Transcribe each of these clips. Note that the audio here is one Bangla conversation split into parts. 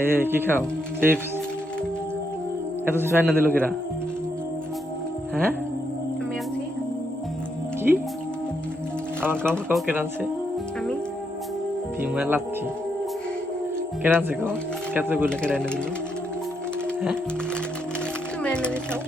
এই কি খাও? চিপস? এত চাই না দিল কিরা? হ্যাঁ আমি আনছি। কি আমার কাউ কাউ কেন আনছে? আমি তিমে লাচ্ছি কেন আনছে কাউ? কতগুলো কেন এনে দিল? হ্যাঁ তুমি এনে দিছাও।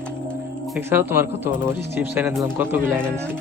দেখছাও তোমার কত ভালোবাসি, চিপস এনে দিলাম কতগুলো এনে দিছি,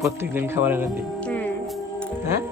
প্রত্যেকদিন খাবার এনে দিই। হ্যাঁ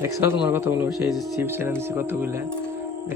দেখছাও তোমার কত ভালোবাসি, এই যে চিপস এনে দিছি কতগুলো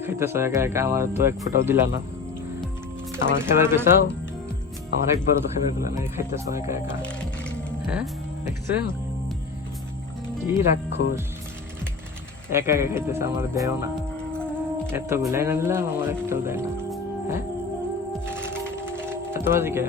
খাইতেছ একা একা, আমার তো এক ফোঁটাও দিলা না। আমার খেলার পেছাও, আমার একবারও তো খেতে দিলা না, খাইতেছ একা একা। হ্যাঁ দেখছো কি রাক্ষস, একা একা খাইতেছে, আমার দেও না। এতগুলো এনে দিলাম, আমার একটাও দেয় না। হ্যাঁ এত বাজি কে?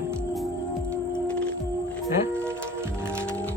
হ্যাঁ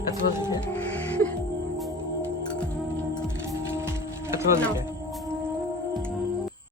এত বাজি কে? এত বাজি কে?